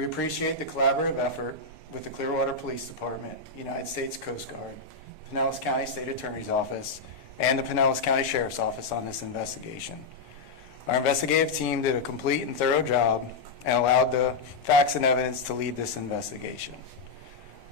We appreciate the collaborative effort with the Clearwater Police Department, United States Coast Guard, Pinellas County State Attorney's Office, and the Pinellas County Sheriff's Office on this investigation. Our investigative team did a complete and thorough job and allowed the facts and evidence to lead this investigation.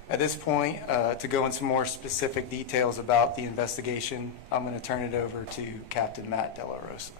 At this point, to go into more specific details about the investigation, I'm going to turn it over to Captain Matt De La Rosa.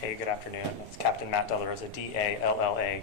Hey, good afternoon. It's Captain Matt De La Rosa, D-A-L-L-A-R-O-S-A.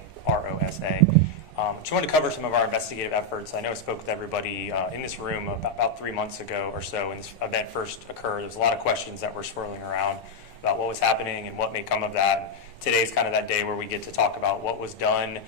Just wanted to cover some of our investigative efforts. I know I spoke with everybody in this room about 3 months ago or so when this event first occurred. There was a lot of questions that were swirling around about what was happening and what may come of that. Today's kind of that day where we get to talk about what was done,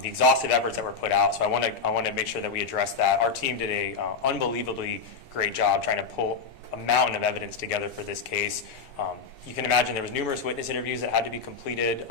the exhaustive efforts that were put out. So I want to make sure that we address that. Our team did a unbelievably great job trying to pull a mountain of evidence together for this case. You can imagine there was numerous witness interviews that had to be completed.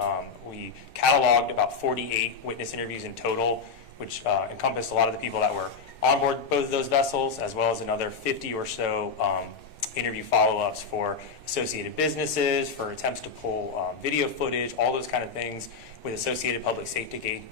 We cataloged about 48 witness interviews in total, which encompassed a lot of the people that were on board both of those vessels, as well as another 50 or so interview follow-ups for associated businesses, for attempts to pull video footage, all those kind of things with associated public safety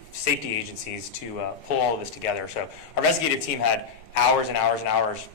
agencies to pull all of this together. So our investigative team had hours and hours and hours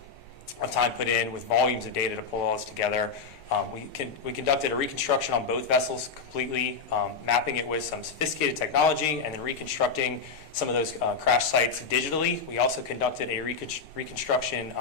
of time put in with volumes of data to pull all this together. We conducted a reconstruction on both vessels completely, mapping it with some sophisticated technology and then reconstructing some of those crash sites digitally. We also conducted a reconstruction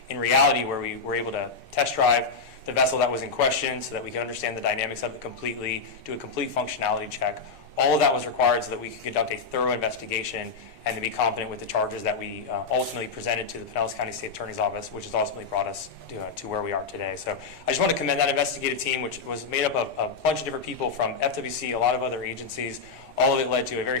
in reality where we were able to test drive the vessel that was in question so that we could understand the dynamics of it completely, do a complete functionality check. All of that was required so that we could conduct a thorough investigation and to be confident with the charges that we ultimately presented to the Pinellas County State Attorney's Office, which has ultimately brought us to where we are today. So I just want to commend that investigative team, which was made up of a bunch of different people from FWC, a lot of other agencies. All of it led to a very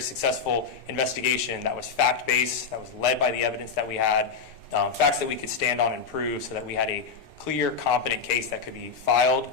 successful investigation that was fact-based, that was led by the evidence that we had, facts that we could stand on and prove so that we had a clear, competent case that could be filed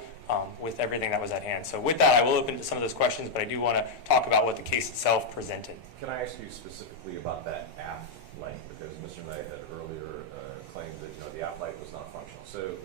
with everything that was at hand. So with that, I will open to some of those questions, but I do want to talk about what the case itself presented. Can I ask you specifically about that aft light? Because Mr. Knight had earlier claimed that the aft light was not functional. So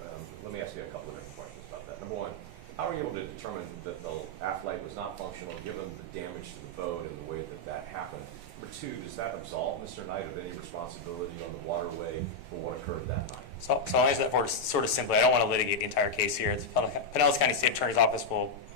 let me ask you a couple of different questions about that. Number one, how were you able to determine that the aft light was not functional given the damage to the boat and the way that that happened? Number two, does that absolve Mr. Knight of any responsibility on the waterway for what occurred that night? So I'll answer that for sort of simply. I don't want to litigate the entire case here. Pinellas County State Attorney's Office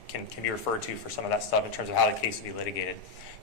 can be referred to for some of that stuff in terms of how the case will be litigated.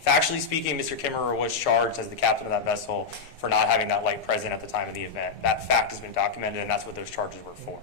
Factually speaking, Mr. Kimmerer was charged as the captain of that vessel for not having that light present at the time of the event. That fact has been documented, and that's what those charges were for.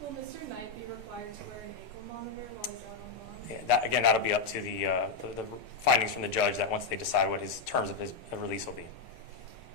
Will Mr. Knight be required to wear an ankle monitor while he's out on bond? Yeah, that'll be up to the findings from the judge that once they decide what his terms of his release will be.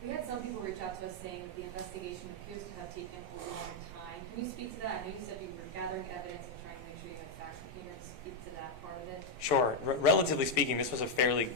We had some people reach out to us saying that the investigation appears to have taken a long time. Can you speak to that? I know you said you were gathering evidence and trying to make sure you had facts. Can you speak to that part of it? Sure. Relatively speaking, this was a fairly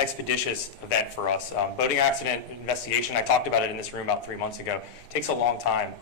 expeditious event for us. Boating accident investigation, I talked about it in this room about 3 months ago, takes a long time.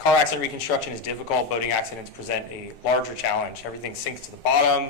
Car accident reconstruction is difficult. Boating accidents present a larger challenge. Everything sinks to the bottom.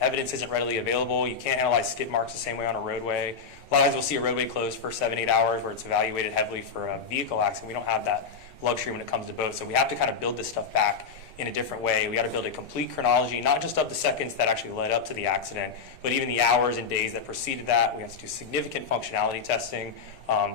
Evidence isn't readily available. You can't analyze skid marks the same way on a roadway. A lot of times we'll see a roadway closed for 7-8 hours where it's evaluated heavily for a vehicle accident. We don't have that luxury when it comes to boats. So we have to kind of build this stuff back in a different way. We got to build a complete chronology, not just of the seconds that actually led up to the accident, but even the hours and days that preceded that. We have to do significant functionality testing.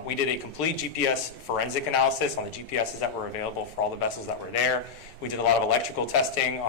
We did a complete GPS forensic analysis on the GPSs that were available for all the vessels that were there. We did a lot of electrical testing,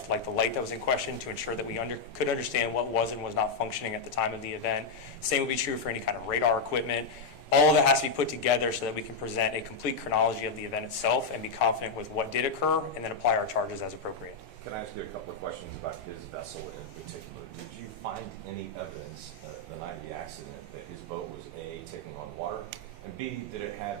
like the light that was in question, to ensure that we could understand what was and was not functioning at the time of the event. Same would be true for any kind of radar equipment. All of that has to be put together so that we can present a complete chronology of the event itself and be confident with what did occur and then apply our charges as appropriate. Can I ask you a couple of questions about his vessel in particular? Did you find any evidence the night of the accident that his boat was A, taking on water, and B, did it have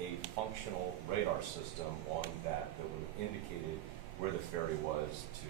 a functional radar system on that would have indicated where the ferry was to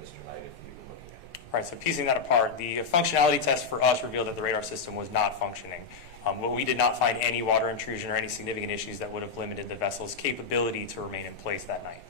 Mr. Knight if he were looking at it? Right, so piecing that apart, the functionality test for us revealed that the radar system was not functioning. But we did not find any water intrusion or any significant issues that would have limited the vessel's capability to remain in place that night.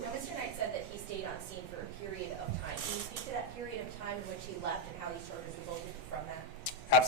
Now, Mr. Knight said that he stayed on scene for a period of time. Can you speak to that period of time in which he left and how these charges resulted from that?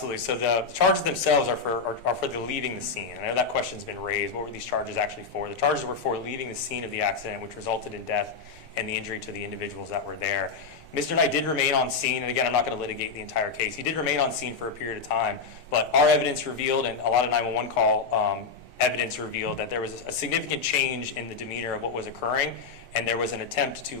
Absolutely. So the charges themselves are for the leaving the scene. I know that question's been raised. What were these charges actually for? The charges were for leaving the scene of the accident, which resulted in death and the injury to the individuals that were there. Mr. Knight did remain on scene, and again, I'm not going to litigate the entire case. He did remain on scene for a period of time, but our evidence revealed, and a lot of 911 call evidence revealed, that there was a significant change in the demeanor of what was occurring, and there was an attempt to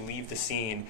leave the scene,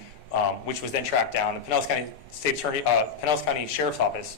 which was then tracked down. The Pinellas County Sheriff's Office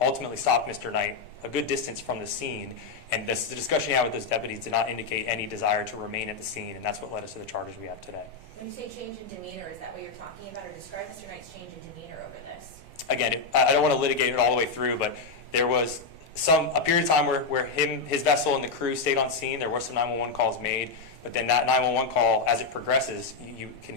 ultimately stopped Mr. Knight a good distance from the scene, and the discussion he had with those deputies did not indicate any desire to remain at the scene, and that's what led us to the charges we have today. When you say change in demeanor, is that what you're talking about, or describe Mr. Knight's change in demeanor over this? Again, I don't want to litigate it all the way through, but there was a period of time where his vessel and the crew stayed on scene. There were some 911 calls made, but then that 911 call, as it progresses, you can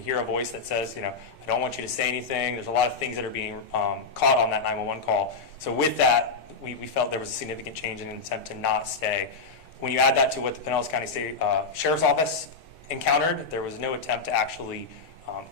hear a voice that says, I don't want you to say anything. There's a lot of things that are being caught on that 911 call. So with that, we felt there was a significant change in an attempt to not stay. When you add that to what the Pinellas County State Sheriff's Office encountered, there was no attempt to actually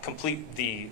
complete the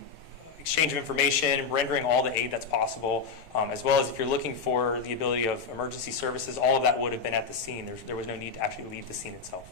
exchange of information, rendering all the aid that's possible, as well as if you're looking for the ability of emergency services, all of that would have been at the scene. There was no need to actually leave the scene itself.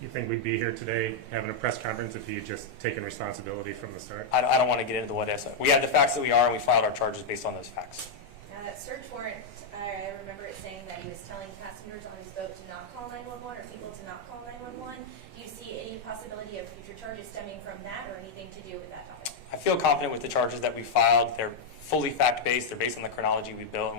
You think we'd be here today having a press conference if you had just taken responsibility from the start? I don't want to get into the what ifs. We had the facts that we are, and we filed our charges based on those facts. Now, that search warrant, I remember it saying that he was telling passengers on his boat to not call 911 or people to not call 911. Do you see any possibility of future charges stemming from that or anything to do with that topic? I feel confident with the charges that we filed. They're fully fact-based. They're based on the chronology we built, and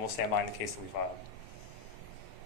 we'll stand behind the case that we filed.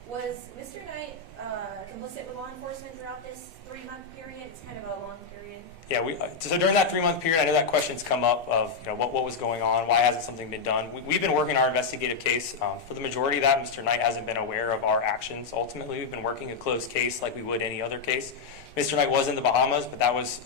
Was Mr. Knight complicit with law enforcement throughout this 3-month period? It's kind of a long period. Yeah, so during that 3-month period, I know that question's come up of what was going on, why hasn't something been done. We've been working our investigative case. For the majority of that, Mr. Knight hasn't been aware of our actions. Ultimately, we've been working a closed case like we would any other case. Mr. Knight was in the Bahamas, but that was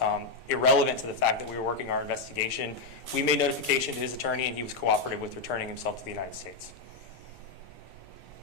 irrelevant to the fact that we were working our investigation. We made notification to his attorney, and he was cooperative with returning himself to the United States.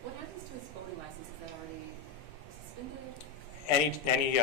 What happens to his boating license? Is that already suspended? Any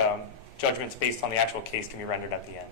judgments based on the actual case can be rendered at the end.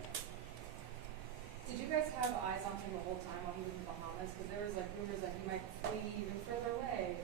Did you guys have eyes on him the whole time while he was in the Bahamas? Because there was rumors that he might flee even further away,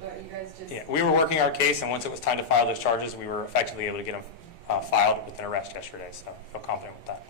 but you guys just... Yeah, we were working our case, and once it was time to file those charges, we were effectively able to get them filed with an arrest yesterday, so I feel confident with that.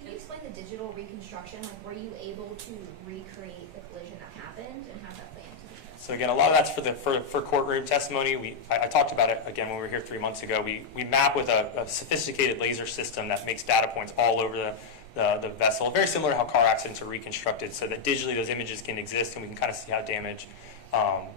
Can you explain the digital reconstruction? Were you able to recreate the collision that happened, and how that played into this? So again, a lot of that's for courtroom testimony. I talked about it again when we were here 3 months ago. We map with a sophisticated laser system that makes data points all over the vessel, very similar to how car accidents are reconstructed, so that digitally those images can exist and we can kind of see how damage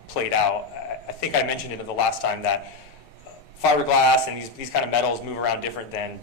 played out. I think I mentioned it the last time that fiberglass and these kind of metals move around different than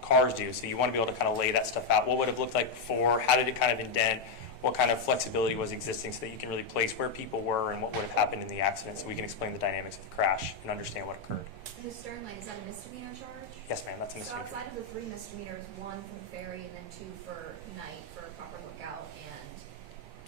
cars do, so you want to be able to kind of lay that stuff out. What would it have looked like before? How did it kind of indent? What kind of flexibility was existing so that you can really place where people were and what would have happened in the accident, so we can explain the dynamics of the crash and understand what occurred. And the stern line, is that a misdemeanor charge? Yes, ma'am, that's a So misdemeanor. outside of the 3 misdemeanors, 1 from the ferry and then 2 for Knight for proper lookout and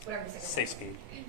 whatever the second Safe one. speed.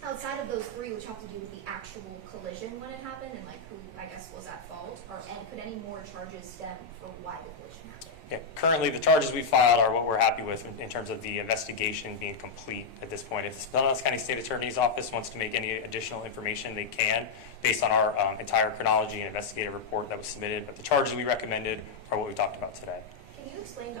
Outside of those 3, which have to do with the actual collision when it happened and who, I guess, was at fault, and could any more charges stem from why the collision happened? Yeah, currently, the charges we filed are what we're happy with in terms of the investigation being complete at this point. If the Pinellas County State Attorney's Office wants to make any additional information, they can, based on our entire chronology and investigative report that was submitted. But the charges we recommended are what we talked about today. Can you explain to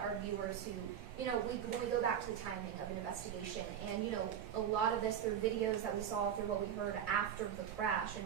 our viewers who, when we go back to the timing of an investigation, and, a lot of this through videos that we saw, through what we heard after the crash, and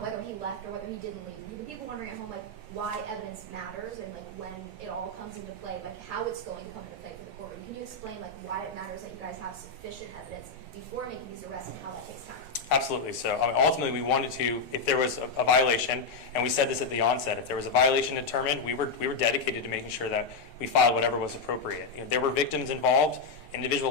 whether he left or whether he didn't leave. The people wondering at home, why evidence matters and, when it all comes into play, how it's going to come into play for the courtroom. Can you explain, why it matters that you guys have sufficient evidence before making these arrests and how that takes time? Absolutely. So ultimately, we wanted to, if there was a violation, and we said this at the onset, if there was a violation determined, we were dedicated to making sure that we filed whatever was appropriate. There were victims involved. An individual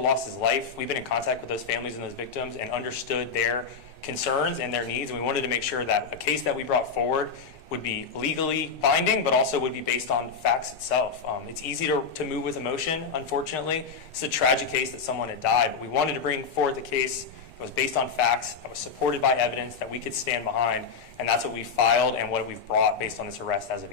lost his life. We've been in contact with those families and those victims and understood their concerns and their needs. And we wanted to make sure that a case that we brought forward would be legally binding, but also would be based on facts itself. It's easy to move with emotion, unfortunately. It's a tragic case that someone had died, but we wanted to bring forward the case that was based on facts, that was supported by evidence that we could stand behind, and that's what we filed and what we've brought based on this arrest as of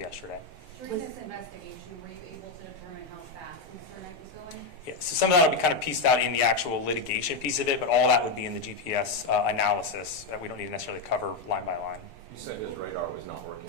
yesterday. During this investigation, were you able to determine how fast Mr. Knight was going? Yeah, so some of that will be kind of pieced out in the actual litigation piece of it, but all that would be in the GPS analysis that we don't need to necessarily cover line by line. You said his radar was not working.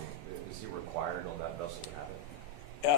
Is he required on that vessel to have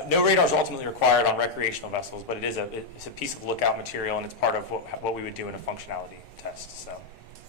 it? No radar is ultimately required on recreational vessels, but it's a piece of lookout material, and it's part of what we would do in a functionality test. So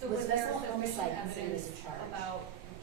So Was was there vessel sufficient homicide considered evidence as a charge?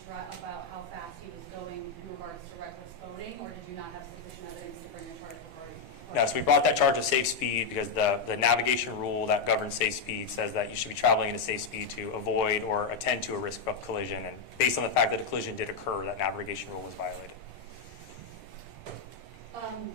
about how fast he was going in regards to reckless boating, or did you not have sufficient evidence to bring a charge regarding? no, so we brought that charge of safe speed because the navigation rule that governs safe speed says that you should be traveling at a safe speed to avoid or attend to a risk of collision. And based on the fact that a collision did occur, that navigation rule was violated.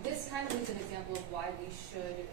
This kind of is an example of why we should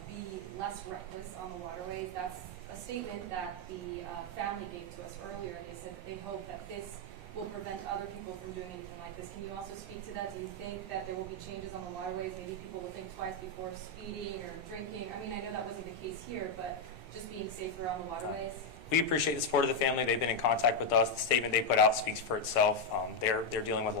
be less reckless on the waterways. That's a statement that the family gave to us earlier. They said that they hope that this will prevent other people from doing anything like this. Can you also speak to that? Do you think that there will be changes on the waterways? Maybe people will think twice before speeding or drinking. I mean, I know that wasn't the case here, but just being safer on the waterways. We appreciate the support of the family. They've been in contact with us. The statement they put out speaks for itself. They're dealing with a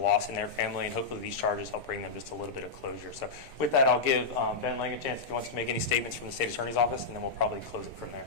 loss in their family, and hopefully these charges help bring them just a little bit of closure. So with that, I'll give Ben Lang a chance if he wants to make any statements from the state attorney's office, and then we'll probably close it from there.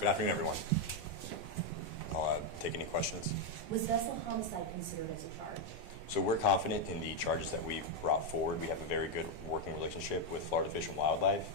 Good afternoon, everyone. I'll take any questions. Was vessel homicide considered as a charge? So we're confident in the charges that we've brought forward. We have a very good working relationship with Florida Fish and Wildlife,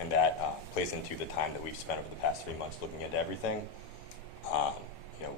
and that plays into the time that we've spent over the past 3 months looking into everything.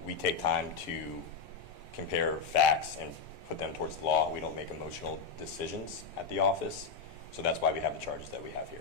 We take time to compare facts and put them towards the law. We don't make emotional decisions at the office, so that's why we have the charges that we have here.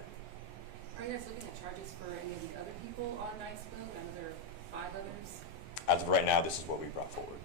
Are you guys looking at charges for any of the other people on Knight's boat, another 5 others? As of right now, this is what we brought forward.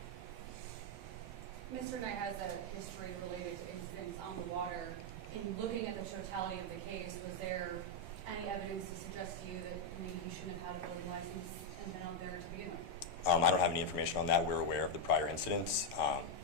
Mr. Knight has a history related to incidents on the water. In looking at the totality of the case, was there any evidence to suggest to you that maybe he shouldn't have had a boating license and been out there to begin with? I don't have any information on that. We're aware of the prior incidents,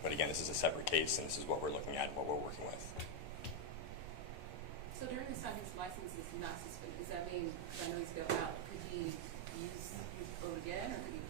but again, this is a separate case, and this is what we're looking at and what we're working with. So during this time, his license is not suspended. Does that mean, because I know he's bailed out, could he use his boat again, or could he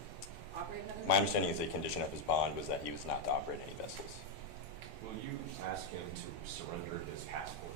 operate another? My understanding is a condition of his bond was that he was not to operate any vessels. Will you ask him to surrender his passport?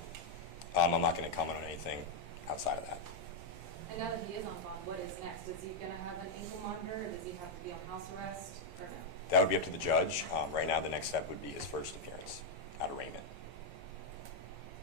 I'm not going to comment on anything outside of that. And now that he is on bond, what is next? Is he going to have an ankle monitor, or does he have to be on house arrest, or no? That would be up to the judge. Right now, the next step would be his first appearance at arraignment.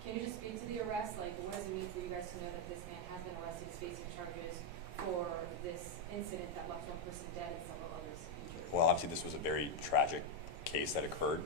Can you just speak to the arrest? Like, what does it mean for you guys to know that this man has been arrested, facing charges for this incident that left one person dead and several others injured? Well, obviously, this was a very tragic case that occurred,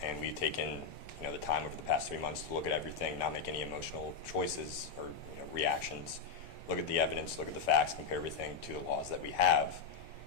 and we've taken the time over the past 3 months to look at everything, not make any emotional choices or reactions, look at the evidence, look at the facts, compare everything to the laws that we have,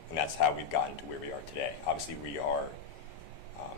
and that's how we've gotten to where we are today. Obviously, we are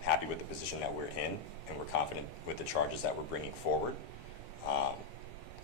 happy with the position that we're in, and we're confident with the charges that we're bringing forward.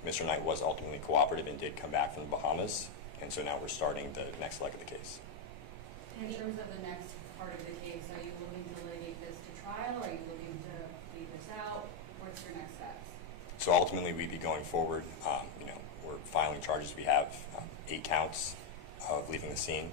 Mr. Knight was ultimately cooperative and did come back from the Bahamas, and so now we're starting the next leg of the case. In terms of the next part of the case, are you looking to litigate this to trial, or are you looking to leave this out? What's your next steps? So ultimately, we'd be going forward. We're filing charges. We have 8 counts of leaving the scene,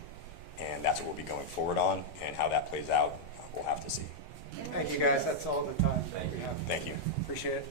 and that's what we'll be going forward on. And how that plays out, we'll have to see. Thank you, guys. That's all the time Thank you. we have. Thank you. Appreciate it.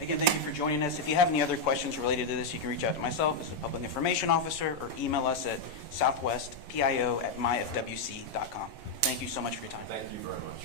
Again, thank you for joining us. If you have any other questions related to this, you can reach out to myself as a public information officer or email us at southwestpio@myfwc.com. Thank you so much for your time. Thank you very much.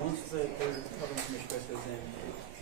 Once the public information request goes in,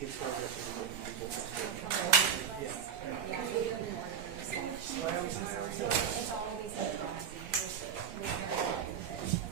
it's for the people.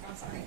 I'm sorry.